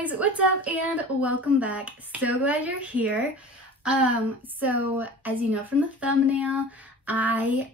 guys, what's up and welcome back. So glad you're here. So as you know from the thumbnail, I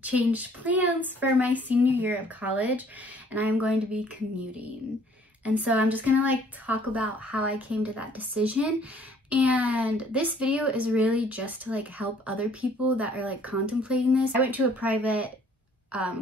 changed plans for my senior year of college and I'm going to be commuting. And so I'm just gonna talk about how I came to that decision. And this video is really just to help other people that are contemplating this. I went to a private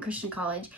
Christian college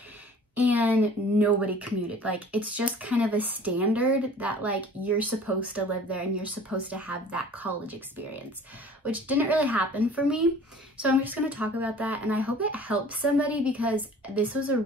and nobody commuted. It's just kind of a standard that you're supposed to live there and you're supposed to have that college experience, which didn't really happen for me. So I'm just going to talk about that, and I hope it helps somebody because this was a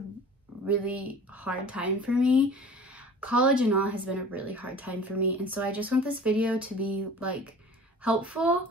really hard time for me. College and all has been a really hard time for me, and so I just want this video to be helpful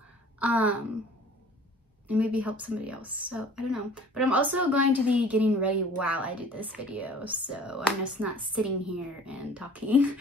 and maybe help somebody else. So I don't know, but I'm also going to be getting ready while I do this video, so I'm just not sitting here and talking.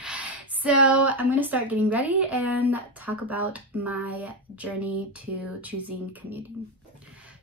So I'm gonna start getting ready and talk about my journey to choosing commuting.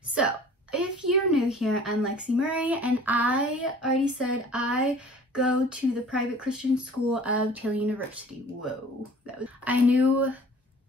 So if you're new here, I'm Lexi Murray, and I already said I go to the private Christian school of Taylor University. Whoa, I knew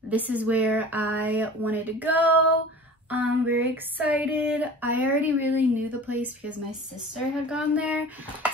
this is where I wanted to go. I'm very excited. I already really knew the place because my sister had gone there,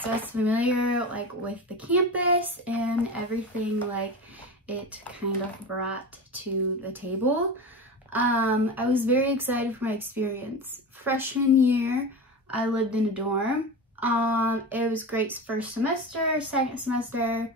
so I was familiar with the campus and everything it kind of brought to the table. I was very excited for my experience. Freshman year, I lived in a dorm. It was great first semester. Second semester,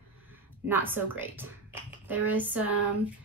not so great. There was some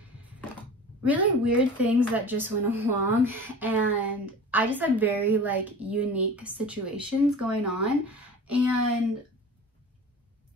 really weird things that just went along, and I just had very unique situations going on, and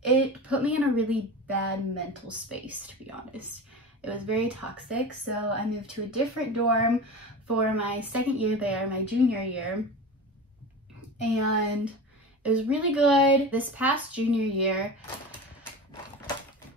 it put me in a really bad mental space, to be honest. It was very toxic, so I moved to a different dorm for my second year there, my junior year, and it was really good. This past junior year,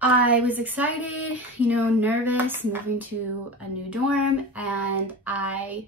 I was excited, nervous, moving to a new dorm, and I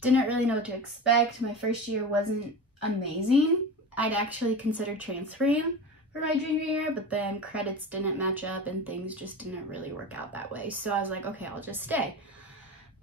didn't really know what to expect. My first year wasn't amazing. I'd actually considered transferring for my junior year, but then credits didn't match up and things just didn't really work out that way. So I was like, okay, I'll just stay.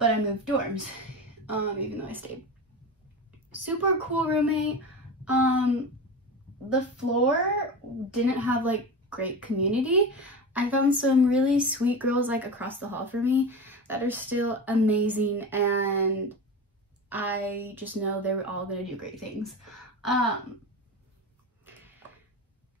But I moved dorms, even though I stayed. Super cool roommate. The floor didn't have great community. I found some really sweet girls across the hall from me that are still amazing, and I just know they were all gonna do great things.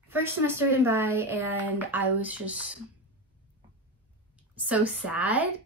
First semester went by and I was just so sad.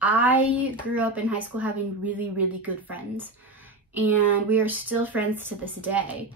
I grew up in high school having really, really good friends, and we are still friends to this day.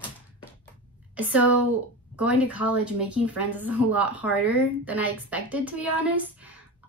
So going to college, making friends is a lot harder than I expected, to be honest.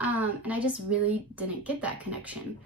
And I just really didn't get that connection.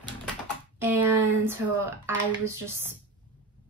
And so I was just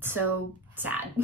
so sad.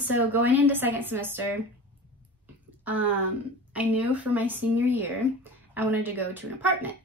So going into second semester, I knew for my senior year, I wanted to go to an apartment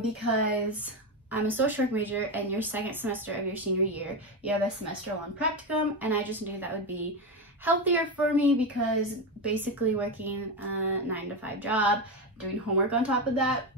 because I'm a social work major, and your second semester of your senior year, you have a semester-long practicum, and I just knew that would be healthier for me because basically working a 9-to-5 job, doing homework on top of that,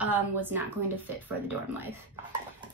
was not going to fit for the dorm life.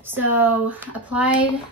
So applied.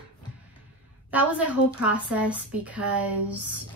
That was a whole process because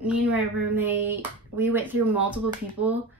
me and my roommate, we went through multiple people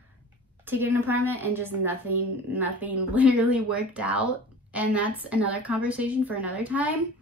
to get an apartment, and just nothing literally worked out. And that's another conversation for another time.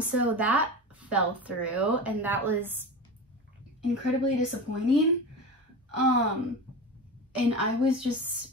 So that fell through, and that was incredibly disappointing. And I was just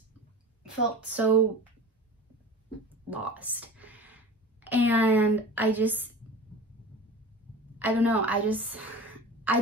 felt so lost. And I don't know, I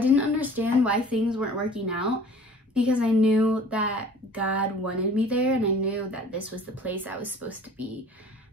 didn't understand why things weren't working out, because I knew that God wanted me there, and I knew that this was the place I was supposed to be,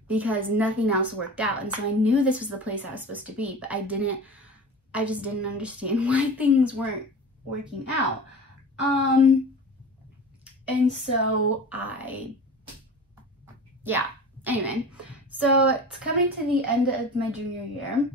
because nothing else worked out. And so I knew this was the place I was supposed to be, but I just didn't understand why things weren't working out. And so anyway, so it's coming to the end of my junior year,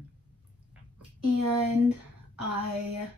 and I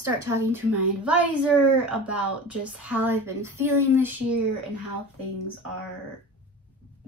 start talking to my advisor about just how I've been feeling this year and how things are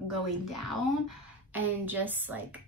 going down, and just like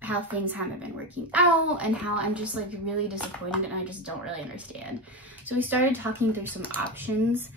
how things haven't been working out and how I'm just like really disappointed and I just don't really understand. So we started talking through some options,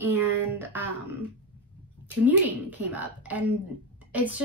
and commuting came up, and it's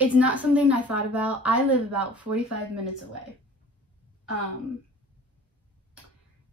not something I thought about. I live about 45 minutes away.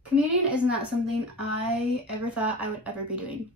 Commuting is not something I ever thought I would ever be doing.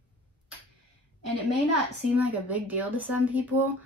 And it may not seem like a big deal to some people,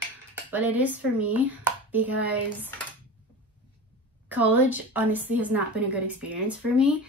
but it is for me, because college honestly has not been a good experience for me.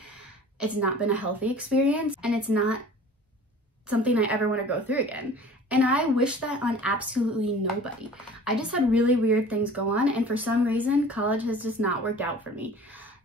It's not been a healthy experience, and it's not something I ever want to go through again. And I wish that on absolutely nobody. I just had really weird things go on, and for some reason, college has just not worked out for me.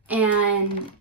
And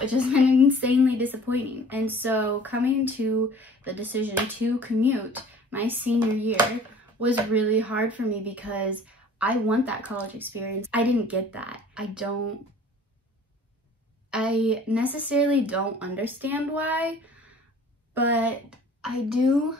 it's just been insanely disappointing. And so coming to the decision to commute my senior year was really hard for me, because I want that college experience. I didn't get that. I necessarily don't understand why, but I do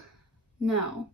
know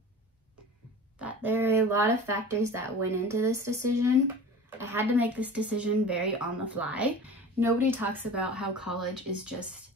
that there are a lot of factors that went into this decision. I had to make this decision very on the fly. Nobody talks about how college is just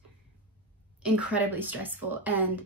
incredibly stressful, and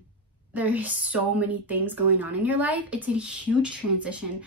there are so many things going on in your life. It's a huge transition,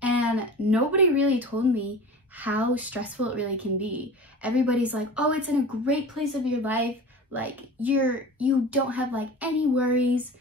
and nobody really told me how stressful it really can be. Everybody's like, oh, it's in a great place of your life. Like, you don't have like any worries.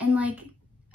And like,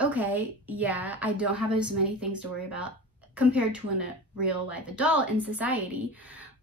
okay, yeah, I don't have as many things to worry about compared to a real life adult in society.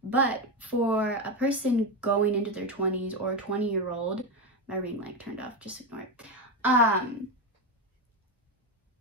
But for a person going into their 20s, or a 20-year-old, my ring light turned off, just ignore it.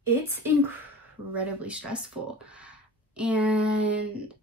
It's incredibly stressful. And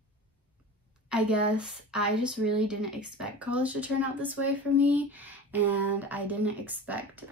I guess I just really didn't expect college to turn out this way for me, and I didn't expect to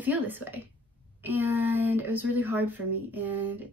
feel this way. And it was really hard for me, and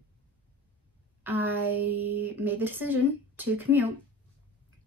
I made the decision to commute,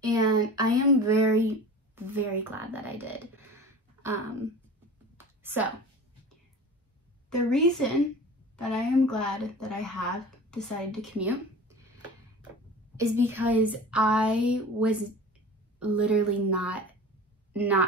and I am very, very glad that I did. So the reason that I am glad that I have decided to commute is because I was literally not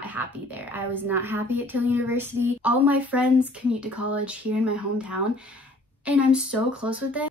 happy there. I was not happy at Till University. All my friends commute to college here in my hometown, and I'm so close with them.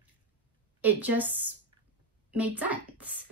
It just made sense.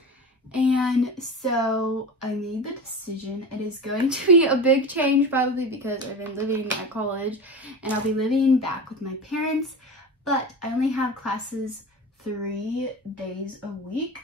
And so I made the decision. It is going to be a big change probably, because I've been living at college and I'll be living back with my parents, but I only have classes 3 days a week.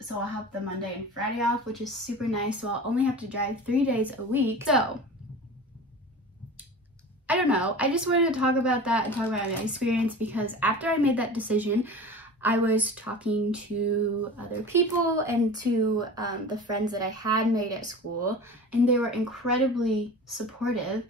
So I'll have the Monday and Friday off, which is super nice. So I'll only have to drive 3 days a week. So I don't know. I just wanted to talk about that and talk about my experience, because after I made that decision, I was talking to other people and to the friends that I had made at school, and they were incredibly supportive,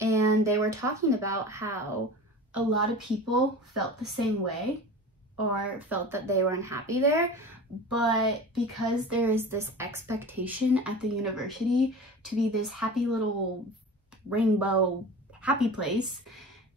and they were talking about how a lot of people felt the same way or felt that they weren't happy there, but because there is this expectation at the university to be this happy little rainbow happy place,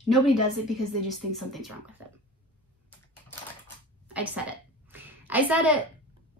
nobody does it because they just think something's wrong with it. I said it. I said it.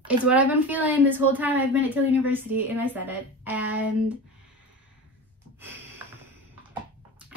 It's what I've been feeling this whole time I've been at Till University, and I said it. And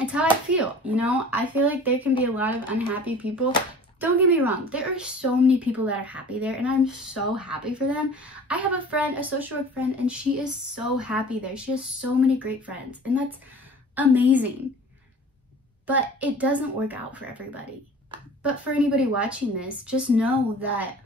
it's how I feel, you know? I feel like there can be a lot of unhappy people. Don't get me wrong. There are so many people that are happy there, and I'm so happy for them. I have a friend, a social work friend, and she is so happy there. She has so many great friends, and that's amazing. But it doesn't work out for everybody. But for anybody watching this, just know that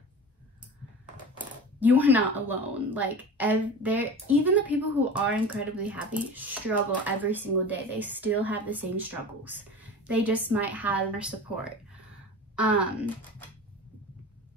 you are not alone. Like, even the people who are incredibly happy struggle every single day. They still have the same struggles. They just might have more support.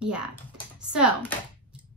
Yeah. So,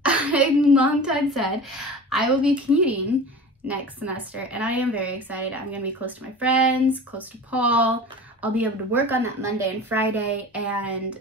I long time said I will be commuting next semester, and I am very excited. I'm gonna be close to my friends, close to Paul. I'll be able to work on that Monday and Friday, and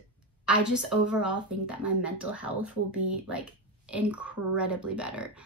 I just overall think that my mental health will be like incredibly better.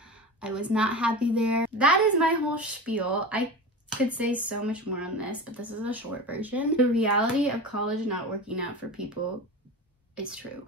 I was not happy there. That is my whole spiel. I could say so much more on this, but this is a short version. The reality of college not working out for people is true.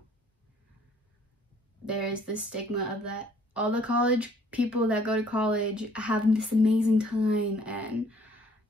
There's this stigma of that all the college people that go to college have this amazing time and,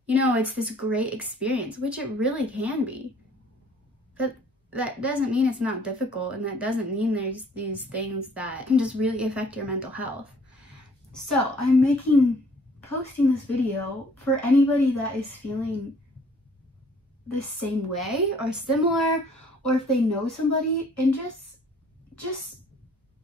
you know, it's this great experience, which it really can be. But that doesn't mean it's not difficult, and that doesn't mean there's these things that can just really affect your mental health. So I'm posting this video for anybody that is feeling the same way or similar, or if they know somebody, and just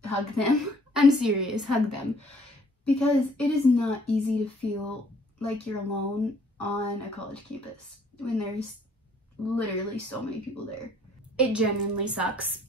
hug them. I'm serious, hug them. Because it is not easy to feel like you're alone on a college campus when there's literally so many people there. It genuinely sucks.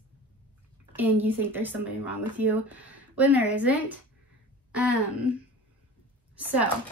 And you think there's something wrong with you when there isn't. So, I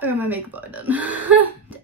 got my makeup all done.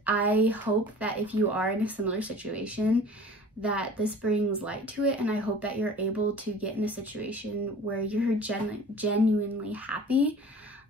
I hope that if you are in a similar situation, that this brings light to it, and I hope that you're able to get in a situation where you're genuinely happy.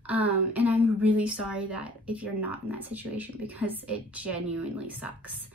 And I'm really sorry that if you're not in that situation, because it genuinely sucks.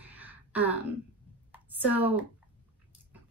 So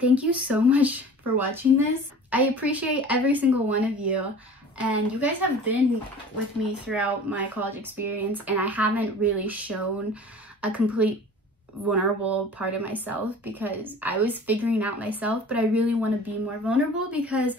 thank you so much for watching this. I appreciate every single one of you, and you guys have been with me throughout my college experience, and I haven't really shown a complete vulnerable part of myself because I was figuring out myself, but I really want to be more vulnerable because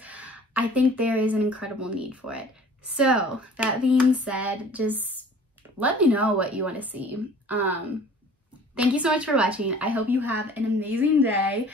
I think there is an incredible need for it. So that being said, just let me know what you want to see. Thank you so much for watching. I hope you have an amazing day,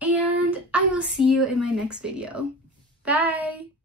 and I will see you in my next video. Bye!